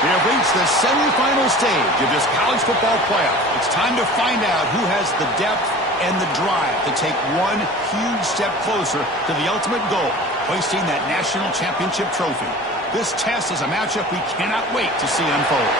We have reached the semifinal stage of this college football playoff. It's time to find out who has the depth and the drive to take one huge step closer to the ultimate goal, hoisting that national championship trophy. This test is a matchup we cannot wait to see unfold.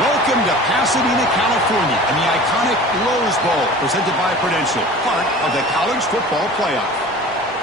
Welcome to Pasadena, California, and the iconic Rose Bowl, presented by Prudential, part of the college football playoff.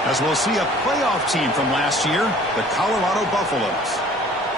As we'll see a playoff team from last year, the Colorado Buffaloes,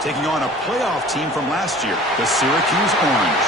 taking on a playoff team from last year, the Syracuse Orange.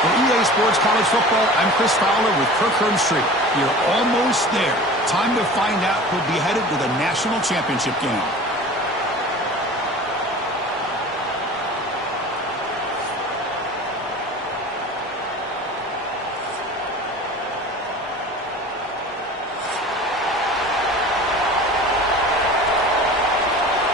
For EA Sports College Football, I'm Chris Fowler with Kirk Herbstreit. You're almost there. Time to find out who'll be headed to the national championship game.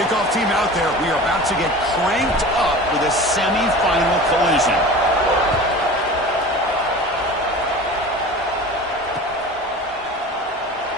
Kickoff team out there. We are about to get cranked up with a semifinal collision.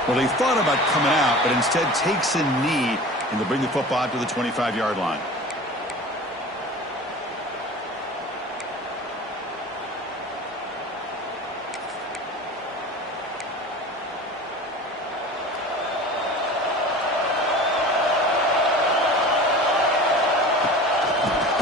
Well, they thought about coming out, but instead takes a knee and to bring the football out to the 25-yard line.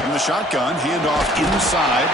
From the shotgun, handoff inside,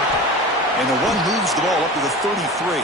and the one moves the ball up to the 33.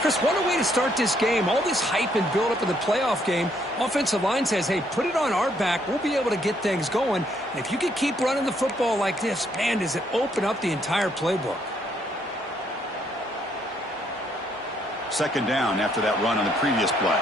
Chris, what a way to start this game. All this hype and build up of the playoff game. Offensive line says, hey, put it on our back. We'll be able to get things going. And if you can keep running the football like this, man, does it open up the entire playbook. Second down after that run on the previous play.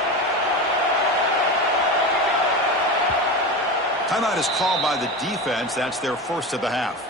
Timeout is called by the defense. That's their first of the half.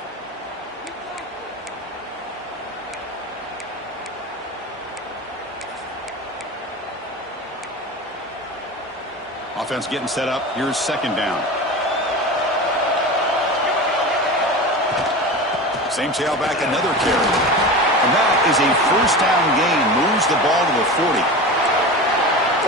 Offense getting set up. Here's second down. Same tailback, another carry. And that is a first down gain. Moves the ball to the 40.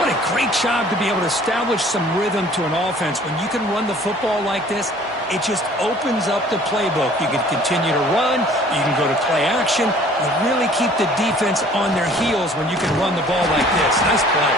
What a great job to be able to establish some rhythm to an offense. When you can run the football like this, it just opens up the playbook. You can continue to run. You can go to play action. You really keep the defense on their heels when you can run the ball like this. Nice play.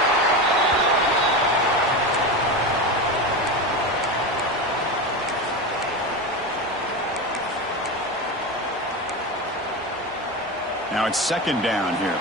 Now it's second down here.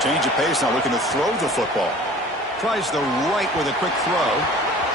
Change of pace now, looking to throw the football. Tries the right with a quick throw.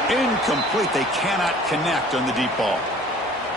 Incomplete. They cannot connect on the deep ball.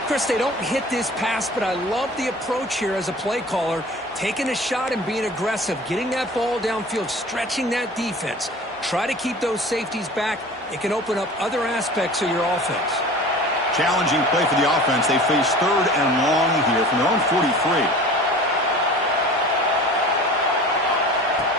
Chris, they don't hit this pass, but I love the approach here as a play caller. Taking a shot and being aggressive, getting that ball downfield, stretching that defense. Try to keep those safeties back. It can open up other aspects of your offense. Challenging play for the offense. They face third and long here from their own 43.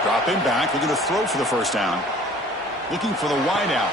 Dropping back, looking to throw for the first down. Looking for the wide out.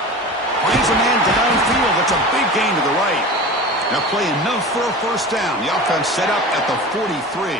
Finds a man downfield. That's a big gain to the right. Now play enough for a first down. The offense set up at the 43.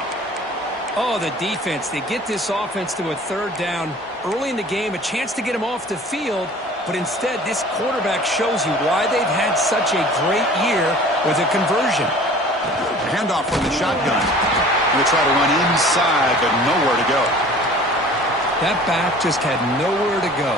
Oh, the defense. They get this offense to a third down early in the game. A chance to get them off the field. But instead, this quarterback shows you why they've had such a great year with a conversion. A handoff from the shotgun. Going to try to run inside, but nowhere to go. That back just had nowhere to go.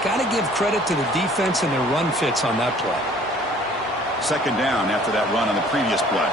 Got to give credit to the defense and their run fits on that play. Second down after that run on the previous play.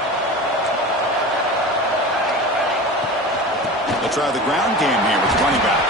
They'll try the ground game here with the running back.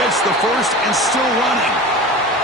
Gets the first and still running.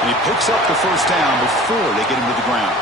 And he picks up the first down before they get him to the ground.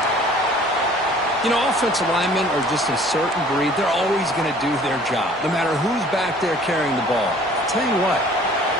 You know, offensive linemen are just a certain breed. They're always going to do their job, no matter who's back there carrying the ball. I'll tell you what,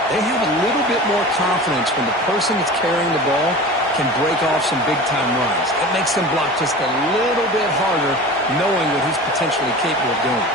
they have a little bit more confidence when the person that's carrying the ball can break off some big-time runs. It makes them block just a little bit harder, knowing what he's potentially capable of doing.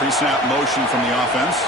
Pre-snap motion from the offense.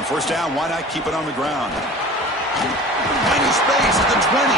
On first down, why not keep it on the ground? Finding space at the 20.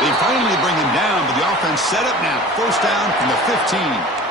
They finally bring him down, but the offense set up now. First down from the 15.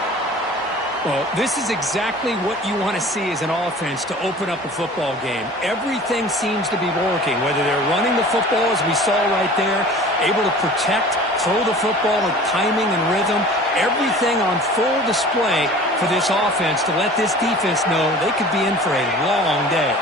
Well, this is exactly what you want to see as an offense to open up a football game. Everything seems to be working, whether they're running the football, as we saw right there, able to protect, throw the football with timing and rhythm, everything on full display for this offense to let this defense know they could be in for a long day.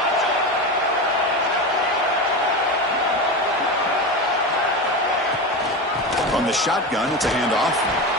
From the shotgun, it's a handoff.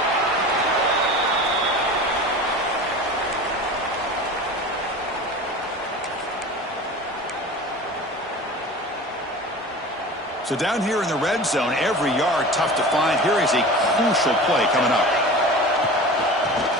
So down here in the red zone, every yard tough to find. Here is a crucial play coming up.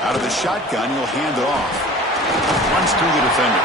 Out of the shotgun, he'll hand it off. Runs through the defender.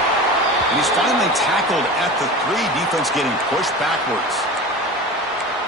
And he's finally tackled at the 3. Defense getting pushed backwards.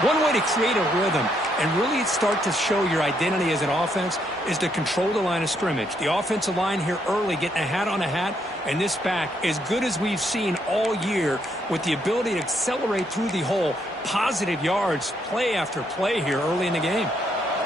One way to create a rhythm and really start to show your identity as an offense is to control the line of scrimmage. The offensive line here early getting a hat on a hat, and this back as good as we've seen all year with the ability to accelerate through the hole. Positive yards, play after play here early in the game.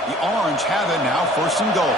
The Orange have it now, 1st and goal.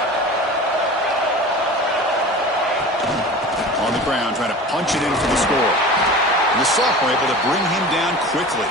On the ground, trying to punch it in for the score. And the sophomore able to bring him down quickly.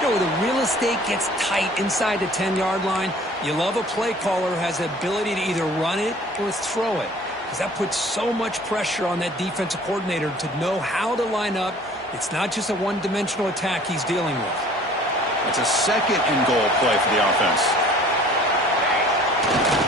You know, the real estate gets tight inside the 10-yard line. You love a play caller who has the ability to either run it or throw it, because that puts so much pressure on that defensive coordinator to know how to line up. It's not just a one-dimensional attack he's dealing with. It's a 2nd and goal play for the offense.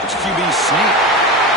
It's QB sneak.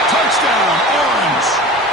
Touchdown, Orange,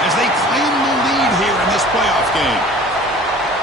as they claim the lead here in this playoff game.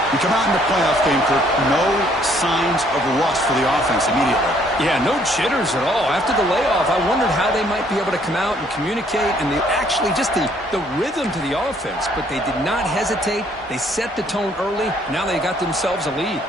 You come out in the playoff game, Kirk, no signs of rust for the offense immediately. Yeah, no jitters at all. After the layoff, I wondered how they might be able to come out and communicate and actually just the rhythm to the offense. But they did not hesitate. They set the tone early. Now they got themselves a lead.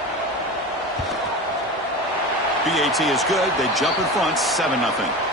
BAT is good. They jump in front, 7-0.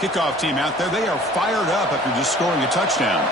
Kickoff team out there. They are fired up after just scoring a touchdown.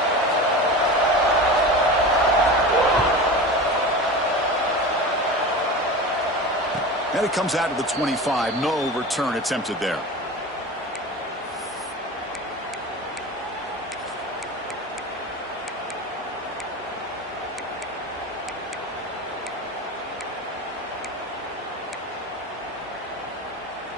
And it comes out to the 25. No return attempted there.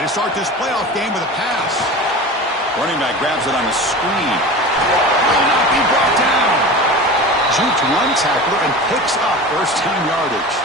They start this playoff game with a pass. Running back grabs it on the screen. Will not be brought down. Juked one tackler and picks up 1st down yardage.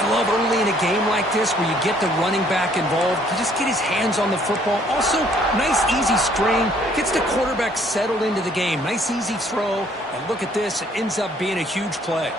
I love early in a game like this where you get the running back involved. You just get his hands on the football. Also, nice easy screen. Gets the quarterback settled into the game. Nice easy throw. And look at this. It ends up being a huge play.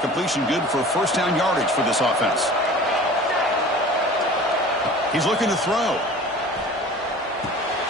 Completion good for 1st down yardage for this offense. He's looking to throw.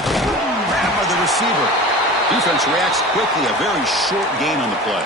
Grabbed by the receiver. Defense reacts quickly. A very short gain on the play.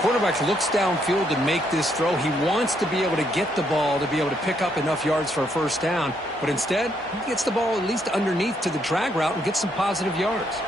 Quarterback looks downfield to make this throw. He wants to be able to get the ball to be able to pick up enough yards for a 1st down. But instead, he gets the ball at least underneath to the drag route and gets some positive yards.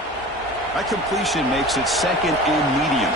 That completion makes it 2nd and medium.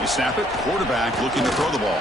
You snap it. Quarterback looking to throw the ball.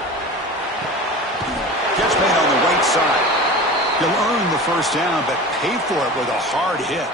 Catch made on the right side. He'll earn the 1st down, but pay for it with a hard hit.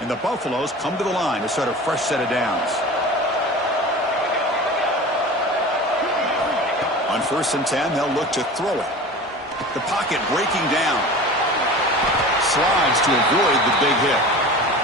And the Buffaloes come to the line to start a fresh set of downs. On 1st and 10, they'll look to throw it. The pocket breaking down. Slides to avoid the big hit.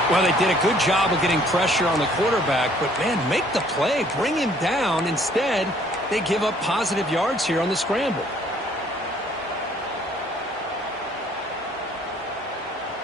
Well, they did a good job of getting pressure on the quarterback, but, man, make the play, bring him down. Instead, they give up positive yards here on the scramble.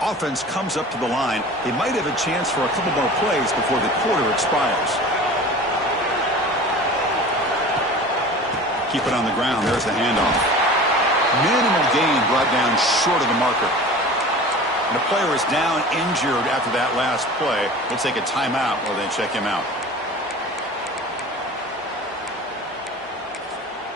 Offense comes up to the line. They might have a chance for a couple more plays before the quarter expires. Keep it on the ground. There's the handoff. Minimal gain brought down short of the marker. And the player is down injured after that last play. We'll take a timeout while they check him out.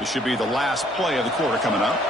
This should be the last play of the quarter coming up.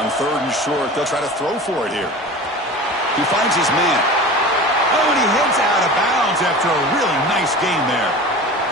On 3rd and short, they'll try to throw for it here. He finds his man. Oh, and he heads out of bounds after a really nice game there.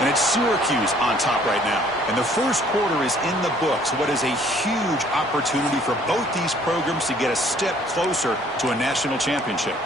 And it's Syracuse on top right now. And the first quarter is in the books. What is a huge opportunity for both these programs to get a step closer to a national championship.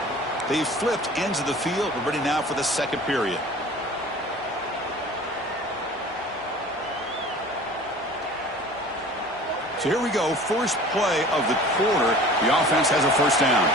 They've flipped ends of the field. We're ready now for the second period. So here we go. First play of the quarter. The offense has a first down.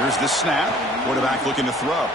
Here's the snap. Quarterback looking to throw.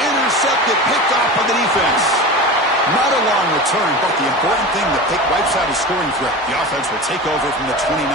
Intercepted, picked off by the defense. Not a long return, but the important thing, the pick wipes out a scoring threat. The offense will take over from the 29.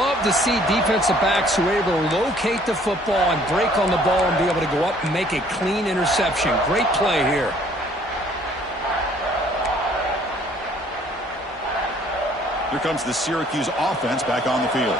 Love to see defensive backs who are able to locate the football and break on the ball and be able to go up and make a clean interception. Great play here. Here comes the Syracuse offense back on the field.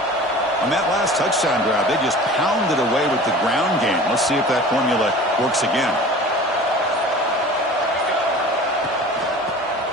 On that last touchdown drive, they just pounded away with the ground game. Let's see if that formula works again.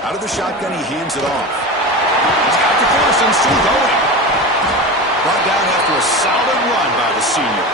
Out of the shotgun, he hands it off. He's got the force and still going. Brought down after a solid run by the senior.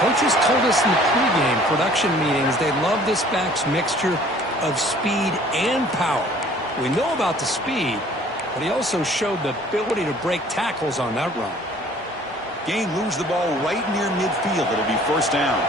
Coaches told us in the pregame production meetings they love this back's mixture of speed and power. We know about the speed, but he also showed the ability to break tackles on that run. Gain moves the ball right near midfield. It'll be first down.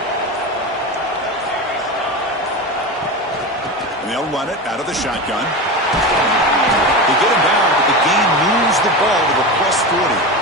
And they'll run it out of the shotgun. They get him down, but the gain moves the ball to the +40.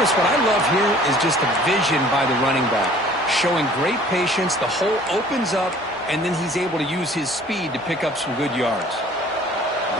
Chris, what I love here is just the vision by the running back. Showing great patience, the hole opens up, and then he's able to use his speed to pick up some good yards.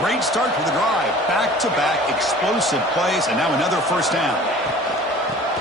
Great start for the drive. Back-to-back explosive plays, and now another first down.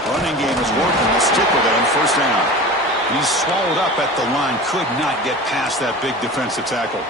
Running game is working. We'll stick with it on first down. He's swallowed up at the line. Could not get past that big defensive tackle.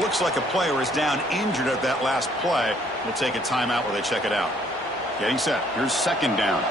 Looks like a player is down injured at that last play. We'll take a timeout while they check it out. Getting set. Here's second down.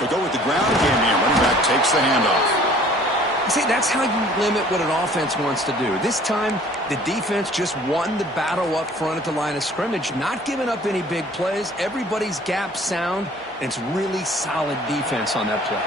They go with the ground game here. Running back takes the handoff. See, that's how you limit what an offense wants to do. This time, the defense just won the battle up front at the line of scrimmage, not giving up any big plays. Everybody's gap sound, and it's really solid defense on that play.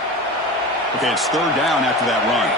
Okay, it's third down after that run.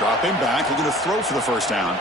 Dropping back, looking to throw for the first down.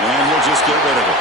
And he'll just get rid of it.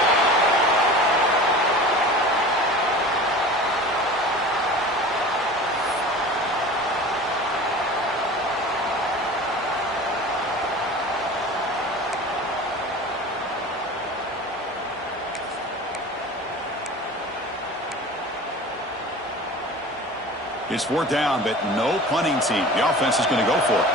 It's fourth down, but no punting team. The offense is going to go for it.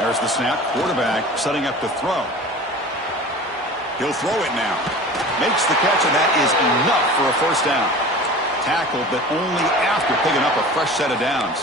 There's the snap. Quarterback setting up to throw. He'll throw it now. Makes the catch, and that is enough for a first down. Tackled, but only after picking up a fresh set of downs.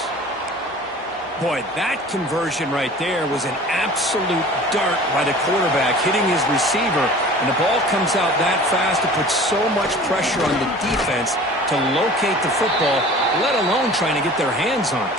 Boy, that conversion right there was an absolute dart by the quarterback hitting his receiver, and the ball comes out that fast. It puts so much pressure on the defense to locate the football, let alone trying to get their hands on it.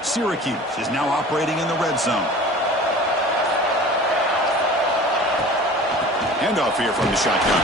Syracuse is now operating in the red zone. Handoff here from the shotgun.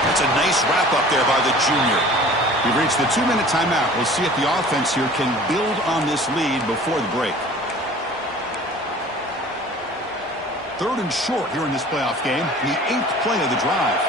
That's a nice wrap-up there by the junior. We've reached the 2-minute timeout. We'll see if the offense here can build on this lead before the break. Third and short here in this playoff game. The 8th play of the drive.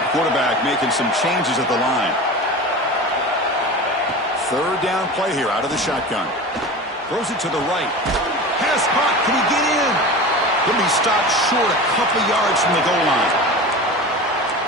The quarterback making some changes at the line. Third down play here out of the shotgun. Throws it to the right. Has caught. Can he get in? He'll be stopped short a couple yards from the goal line.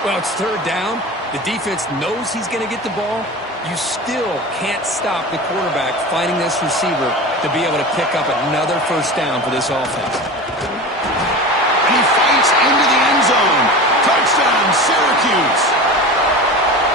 Well, it's third down. The defense knows he's going to get the ball, You still can't stop the quarterback finding this receiver to be able to pick up another first down for this offense. And he fights into the end zone. Touchdown, Syracuse.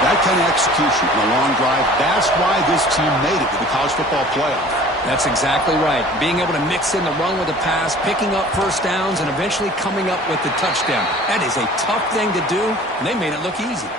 That kind of execution in a long drive, that's why this team made it to the college football playoff. That's exactly right. Being able to mix in the run with the pass, picking up first downs, and eventually coming up with the touchdown. That is a tough thing to do, and they made it look easy.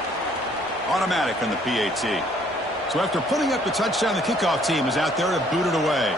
Automatic on the PAT. So after putting up the touchdown, the kickoff team is out there to boot it away.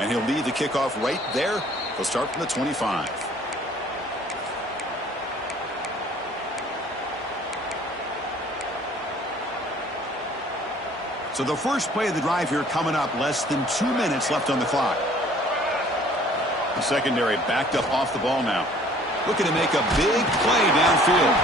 And he'll lead the kickoff right there. He'll start from the 25. So the first play of the drive here coming up, less than 2 minutes left on the clock. The secondary backed up off the ball now. Looking to make a big play downfield.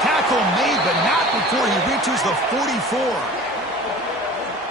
Tackle made, but not before he reaches the 44.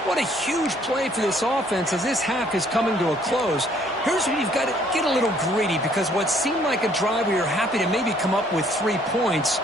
What a huge play for this offense as this half is coming to a close. Here's where you've got to get a little greedy, because what seemed like a drive where you're happy to maybe come up with 3 points,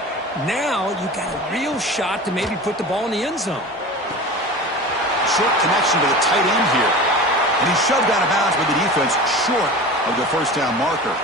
now you've got a real shot to maybe put the ball in the end zone. Short connection to the tight end here. And he's shoved out of bounds with the defense short of the first down marker.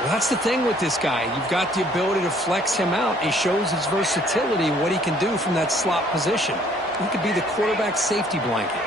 Well, that's the thing with this guy. You've got the ability to flex him out. He shows his versatility, what he can do from that slot position. He could be the quarterback safety blanket.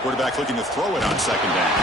Quarterback looking to throw it on second down.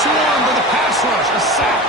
Swarmed with a pass rush, a sack.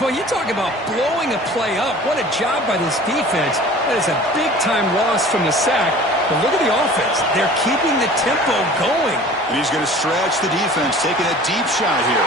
Boy, you talk about blowing a play up. What a job by this defense. That is a big-time loss from the sack. But look at the offense. They're keeping the tempo going. And he's going to stretch the defense, taking a deep shot here.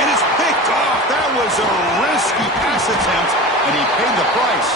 And it's picked off. That was a risky pass attempt, and he paid the price.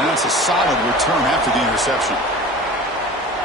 And that's a solid return after the interception.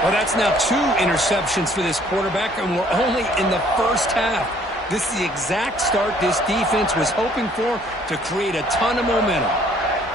Well, that's now 2 interceptions for this quarterback, and we're only in the first half. This is the exact start this defense was hoping for to create a ton of momentum.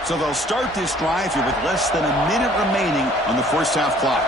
So they'll start this drive here with less than a minute remaining on the first half clock.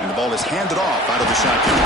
And the ball is handed off out of the shotgun.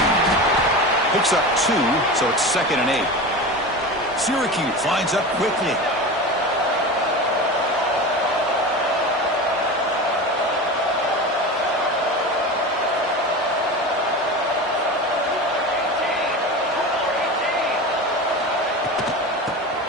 Picks up 2, so it's 2nd and 8. Syracuse lines up quickly.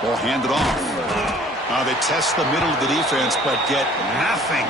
Ball handed off. They test the middle of the defense, but get nothing.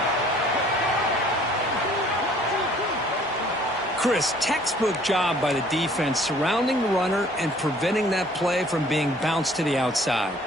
Chris, textbook job by the defense surrounding the runner and preventing that play from being bounced to the outside.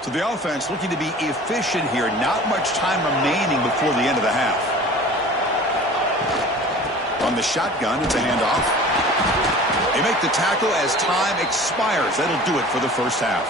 So the offense looking to be efficient here. Not much time remaining before the end of the half. On the shotgun, it's a handoff. They make the tackle as time expires. That'll do it for the first half.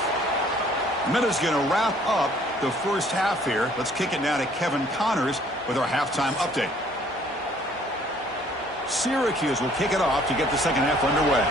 Meta's going to wrap up the first half here. Let's kick it now to Kevin Connors with our halftime update. Syracuse will kick it off to get the second half underway.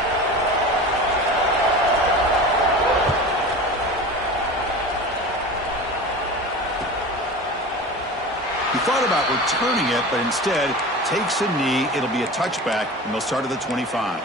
He thought about returning it, but instead takes a knee. It'll be a touchback, and they'll start at the 25.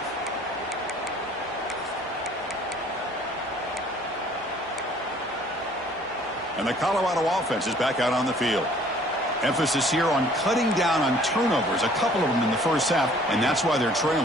And the Colorado offense is back out on the field. Emphasis here on cutting down on turnovers, a couple of them in the first half, and that's why they're trailing.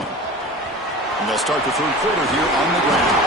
And they'll start the third quarter here on the ground.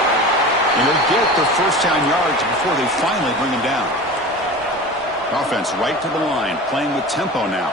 And they'll get the first down yards before they finally bring him down. Offense right to the line, playing with tempo now.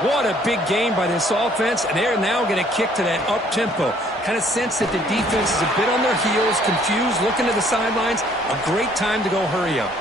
What a big game by this offense, and they're now going to kick to that up-tempo. Kind of sense that the defense is a bit on their heels, confused, looking to the sidelines. A great time to go hurry up.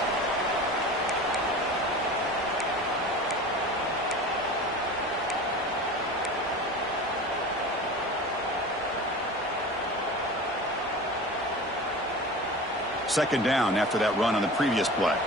Second down after that run on the previous play.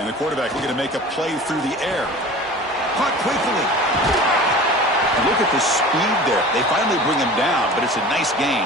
And the quarterback looking to make a play through the air. Caught quickly. And look at the speed there. They finally bring him down, but it's a nice gain.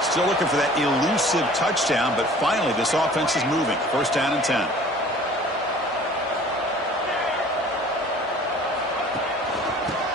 Still looking for that elusive touchdown, but finally this offense is moving. First down and 10.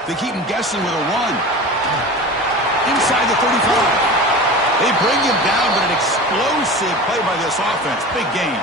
They keep him guessing with a run. Inside the 35. They bring him down, but an explosive play by this offense. Big gain.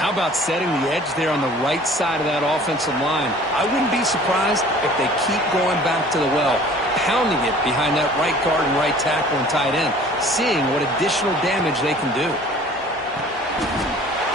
How about setting the edge there on the right side of that offensive line? I wouldn't be surprised if they keep going back to the well, pounding it behind that right guard and right tackle and tight end, seeing what additional damage they can do.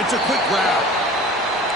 It's a quick grab.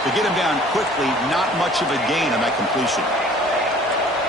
They get him down quickly, not much of a gain on that completion.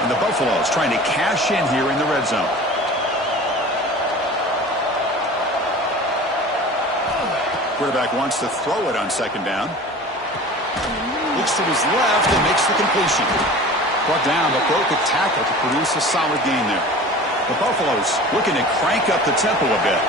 And the Buffaloes trying to cash in here in the red zone. Quarterback wants to throw it on second down. Looks to his left and makes the completion. Brought down, but broke a tackle to produce a solid gain there. The Buffaloes looking to crank up the tempo a bit.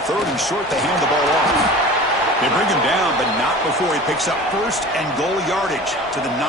Third and short, they hand the ball off. They bring him down, but not before he picks up first and goal yardage to the 9.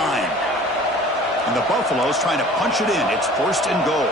And the Buffaloes trying to punch it in. It's first and goal.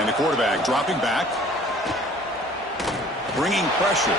And the quarterback dropping back. Bringing pressure.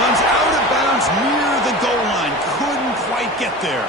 Runs out of bounds near the goal line. Couldn't quite get there.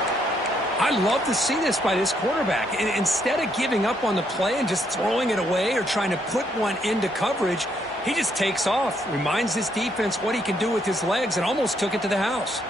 I love to see this by this quarterback. And instead of giving up on the play and just throwing it away or trying to put one into coverage, he just takes off, reminds his defense what he can do with his legs, and almost took it to the house.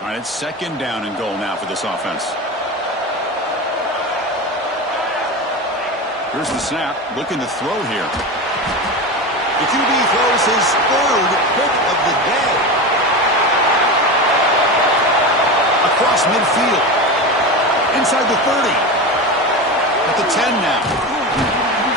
All right, it's second down and goal now for this offense. Here's the snap, looking to throw here. The QB throws his third pick of the day. Across midfield. Inside the 30. At the 10 now.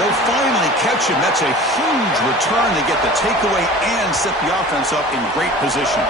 They'll finally catch him. That's a huge return. They get the takeaway and set the offense up in great position.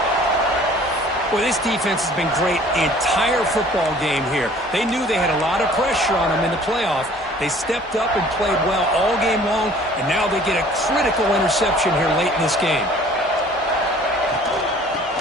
Well, this defense has been great the entire football game here. They knew they had a lot of pressure on them in the playoff. They stepped up and played well all game long, and now they get a critical interception here late in this game.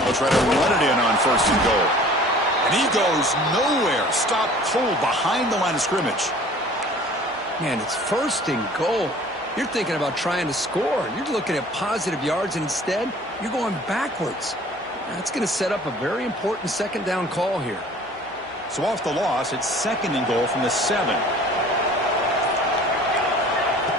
They'll try to run it in on first and goal. And he goes nowhere. Stopped cold behind the line of scrimmage. Man, it's first and goal. You're thinking about trying to score. You're looking at positive yards, and instead, you're going backwards. That's going to set up a very important second down call here. So off the loss, it's second and goal from the 7.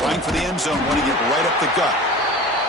Trying for the end zone, wanting it right up the gut.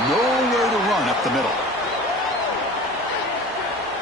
Nowhere to run up the middle.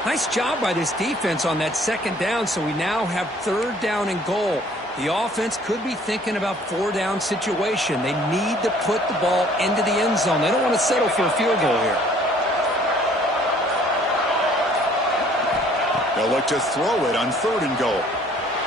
Nice job by this defense on that second down, so we now have third down and goal. The offense could be thinking about 4-down situation. They need to put the ball into the end zone. They don't want to settle for a field goal here. They'll look to throw it on third and goal.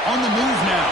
On the move now.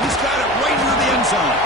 He's got it right near the end zone.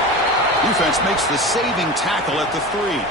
Defense makes the saving tackle at the 3.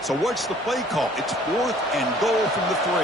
So what's the play call? It's fourth and goal from the 3.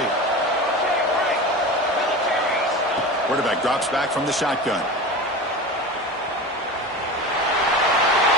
Quarterback drops back from the shotgun.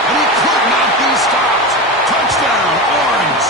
And he could not be stopped. Touchdown, Orange.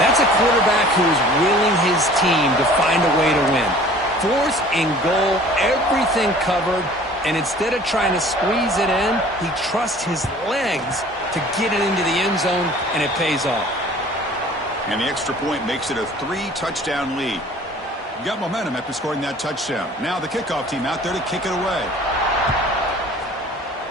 That's a quarterback who is willing his team to find a way to win. Fourth and goal, everything covered, and instead of trying to squeeze it in, he trusts his legs to get it into the end zone, and it pays off. And the extra point makes it a 3-touchdown lead. You got momentum after scoring that touchdown. Now the kickoff team out there to kick it away.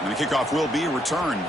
And the kickoff will be returned.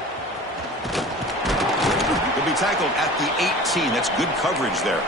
He'll be tackled at the 18. That's good coverage there.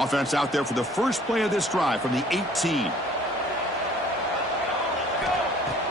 Offense out there for the first play of this drive from the 18.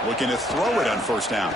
Looking to throw it on first down.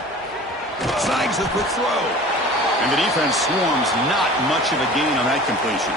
Snags the quick throw. And the defense swarms, not much of a gain on that completion.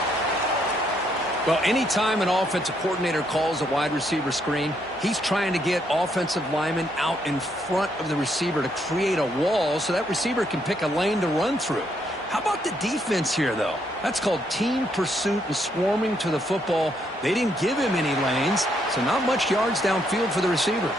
Well, anytime an offensive coordinator calls a wide receiver screen, he's trying to get offensive linemen out in front of the receiver to create a wall so that receiver can pick a lane to run through. How about the defense here, though? That's called team pursuit and swarming to the football. They didn't give him any lanes, so not much yards downfield for the receiver.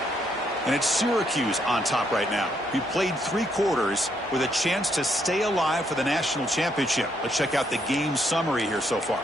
And it's Syracuse on top right now. He played 3 quarters with a chance to stay alive for the national championship. Let's check out the game summary here so far.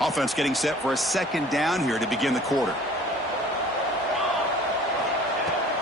Offense getting set for a second down here to begin the quarter.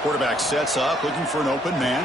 Quarterback sets up, looking for an open man.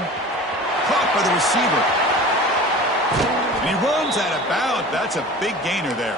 Caught by the receiver. And he runs out of bounds. That's a big gainer there.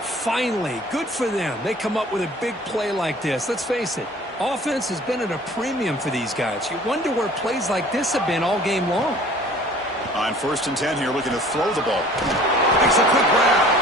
Finally, good for them. They come up with a big play like this. Let's face it, offense has been at a premium for these guys. You wonder where plays like this have been all game long. On 1st and 10 here, looking to throw the ball. Makes a quick grab.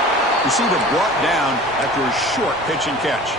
Receiver brought down after a short pitch and catch.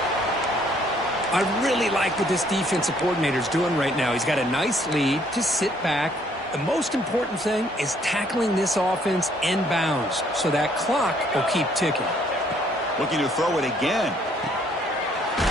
I really like what this defensive coordinator's doing right now. He's got a nice lead. Just sit back. The most important thing is tackling this offense inbounds so that clock will keep ticking. Looking to throw it again.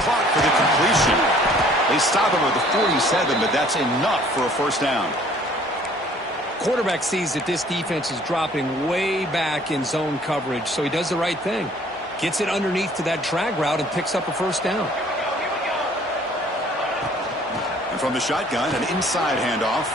Clock for the completion. They stop him at the 47, but that's enough for a first down. Quarterback sees that this defense is dropping way back in zone coverage, so he does the right thing. Gets it underneath to that drag route and picks up a first down. And from the shotgun, an inside handoff.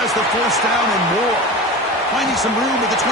Has the first down and more. Finding some room at the 25.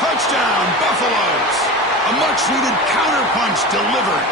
Touchdown, Buffaloes. A much-needed counterpunch delivered.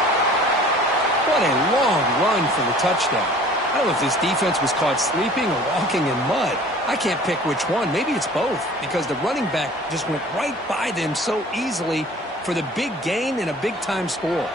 What a long run for the touchdown. I don't know if this defense was caught sleeping or walking in mud. I can't pick which one. Maybe it's both, because the running back just went right by them so easily for the big gain and a big-time score.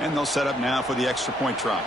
And they'll set up now for the extra point try.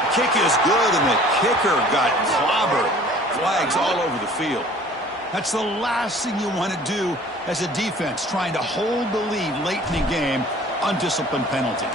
The kick is good, and the kicker got clobbered. Flags all over the field. That's the last thing you want to do as a defense, trying to hold the lead late in the game. Undisciplined penalty.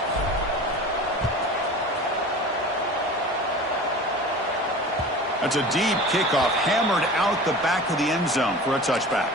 That's a deep kickoff, hammered out the back of the end zone for a touchback.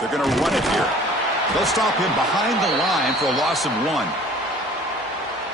They're going to run it here. They'll stop him behind the line for a loss of 1.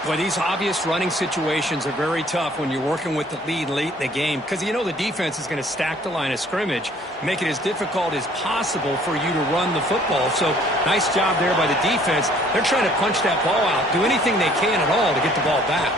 Boy, these obvious running situations are very tough when you're working with the lead late in the game, because you know the defense is going to stack the line of scrimmage, make it as difficult as possible for you to run the football. So nice job there by the defense. They're trying to punch that ball out, do anything they can at all to get the ball back.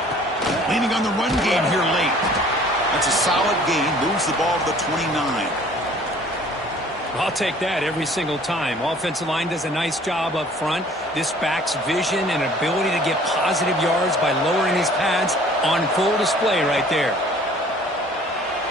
Leaning on the run game here late. That's a solid gain, moves the ball to the 29. I'll take that every single time. Offensive line does a nice job up front. This back's vision and ability to get positive yards by lowering his pads on full display right there.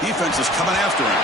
Defense is coming after him.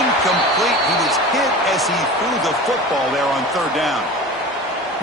Incomplete. He was hit as he threw the football there on 3rd down.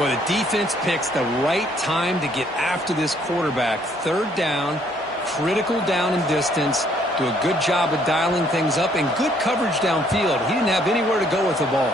Well, the defense picks the right time to get after this quarterback. 3rd down, critical down and distance. Do a good job of dialing things up and good coverage downfield. He didn't have anywhere to go with the ball.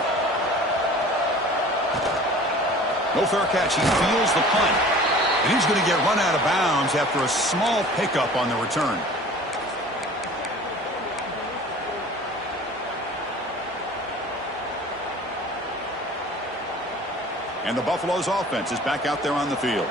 No fair catch. He feels the punt. And he's going to get run out of bounds after a small pickup on the return. And the Buffaloes offense is back out there on the field.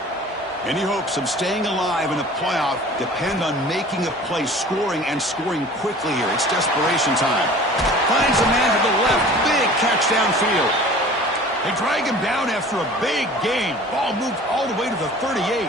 Any hopes of staying alive in a playoff depend on making a play, scoring, and scoring quickly here. It's desperation time. Finds a man to the left. Big catch downfield. They drag him down after a big gain. Ball moved all the way to the 38.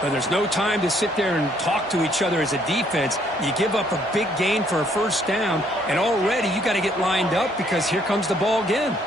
But there's no time to sit there and talk to each other as a defense. You give up a big gain for a first down, and already you got to get lined up because here comes the ball again.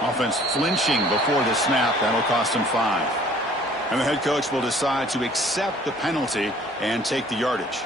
Offense flinching before the snap. That'll cost him 5. And the head coach will decide to accept the penalty and take the yardage.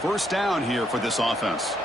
First down here for this offense.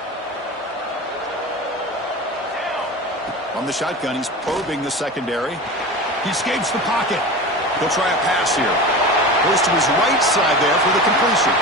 From the shotgun, he's probing the secondary. He escapes the pocket. He'll try a pass here. Goes to his right side there for the completion.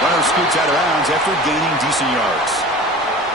Runner scoots out of bounds after gaining decent yards.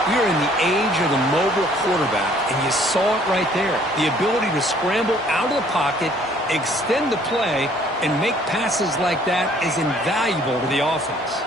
We are in the age of the mobile quarterback, and you saw it right there. The ability to scramble out of the pocket, extend the play, and make passes like that is invaluable to the offense.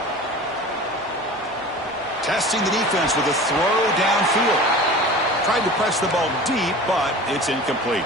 Testing the defense with a throw downfield. Tried to press the ball deep, but it's incomplete.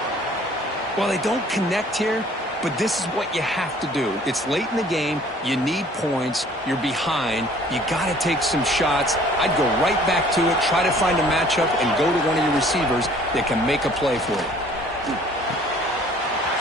Well, they don't connect here, but this is what you have to do. It's late in the game. You need points. You're behind. You got to take some shots. I'd go right back to it, try to find a matchup, and go to one of your receivers that can make a play for you.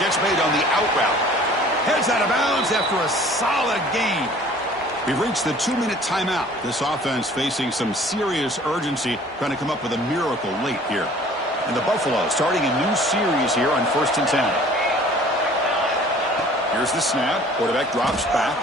Gets made on the out route. Heads out of bounds after a solid gain. We've reached the 2-minute timeout. This offense facing some serious urgency, trying to come up with a miracle late here. And the Buffalo starting a new series here on 1st and 10. Here's the snap. Quarterback drops back.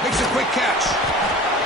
Makes a quick catch.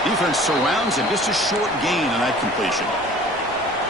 Defense surrounds him. Just a short gain on that completion.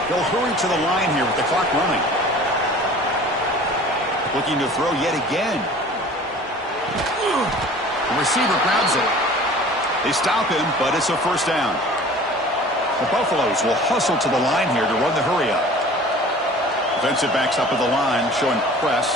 They'll hurry to the line here with the clock running. Looking to throw yet again. The receiver grabs it. They stop him, but it's a first down. The Buffaloes will hustle to the line here to run the hurry up. Defensive backs up at the line, showing press.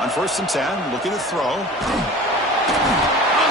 On 1st and 10, looking to throw. Oh,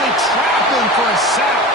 they trap him for a sack.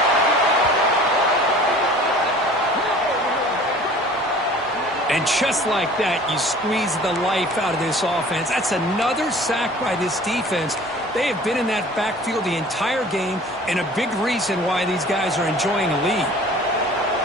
And just like that, you squeeze the life out of this offense. That's another sack by this defense. They have been in that backfield the entire game, and a big reason why these guys are enjoying a lead.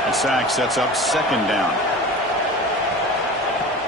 The sack sets up 2nd down.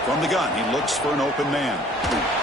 From the gun, he looks for an open man.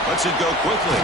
Lets it go quickly.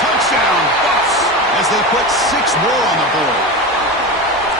Touchdown, Buffs, as they put 6 more on the board.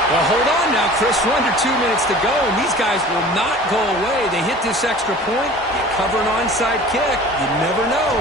Well, hold on now, Chris. We're under 2 minutes to go, and these guys will not go away. They hit this extra point. You cover an onside kick. You never know.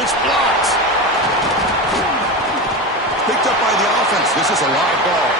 It's blocked. Picked up by the offense. This is a live ball.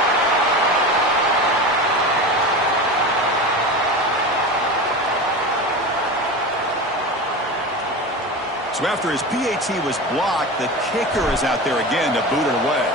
So after his PAT was blocked, the kicker is out there again to boot it away.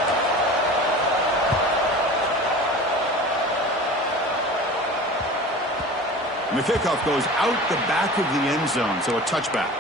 And the kickoff goes out the back of the end zone, so a touchback.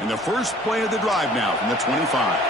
And the first play of the drive now from the 25.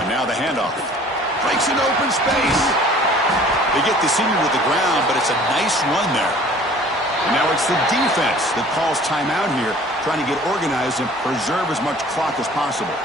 And now the handoff. Breaks an open space. They get the senior to the ground, but it's a nice run there. And now it's the defense that calls timeout here, trying to get organized and preserve as much clock as possible.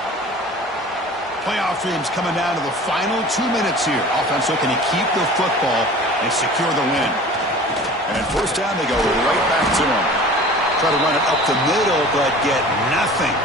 Playoff dreams coming down to the final 2 minutes here. Offense looking to keep the football and secure the win. And at first down, they go right back to him. Try to run it up the middle, but get nothing.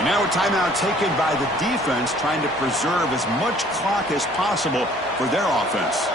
And now a timeout taken by the defense, trying to preserve as much clock as possible for their offense.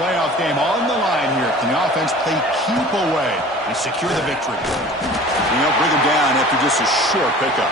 Playoff game on the line here. Can the offense play keep away and secure the victory? And they'll bring them down after just a short pickup.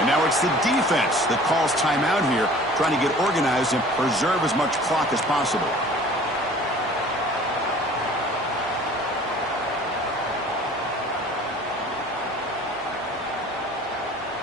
And now it's the defense that calls timeout here, trying to get organized and preserve as much clock as possible.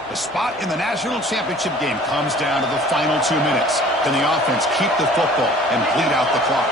The spot in the national championship game comes down to the final 2 minutes. Can the offense keep the football and bleed out the clock?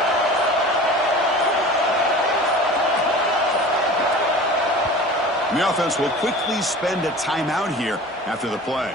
And the offense will quickly spend a timeout here after the play.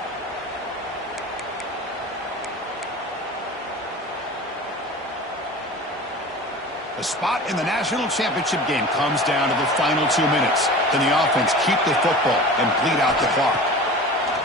The spot in the national championship game comes down to the final 2 minutes. Can the offense keep the football and bleed out the clock?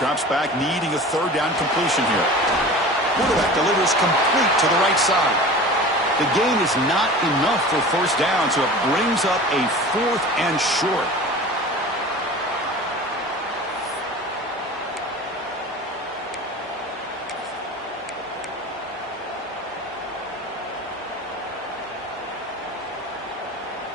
Drops back, needing a third down completion here. Quarterback delivers complete to the right side. The gain is not enough for first down, so it brings up a 4th and short.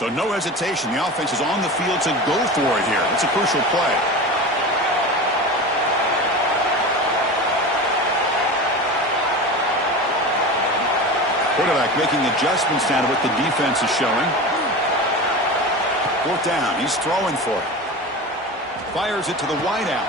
So no hesitation. The offense is on the field to go for it here. It's a crucial play. Quarterback making adjustments now to what the defense is showing. 4th down. He's throwing for it. Fires it to the wideout.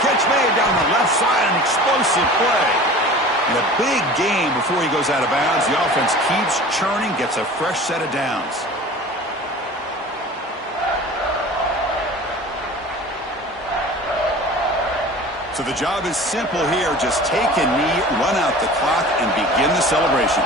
Catch made down the left side. An explosive play. And a big gain before he goes out of bounds. The offense keeps churning, gets a fresh set of downs. So the job is simple here. Just take a knee, run out the clock, and begin the celebration.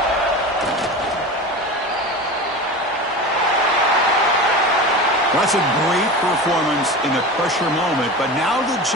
Well, that's a great performance in the pressure moment, but now the job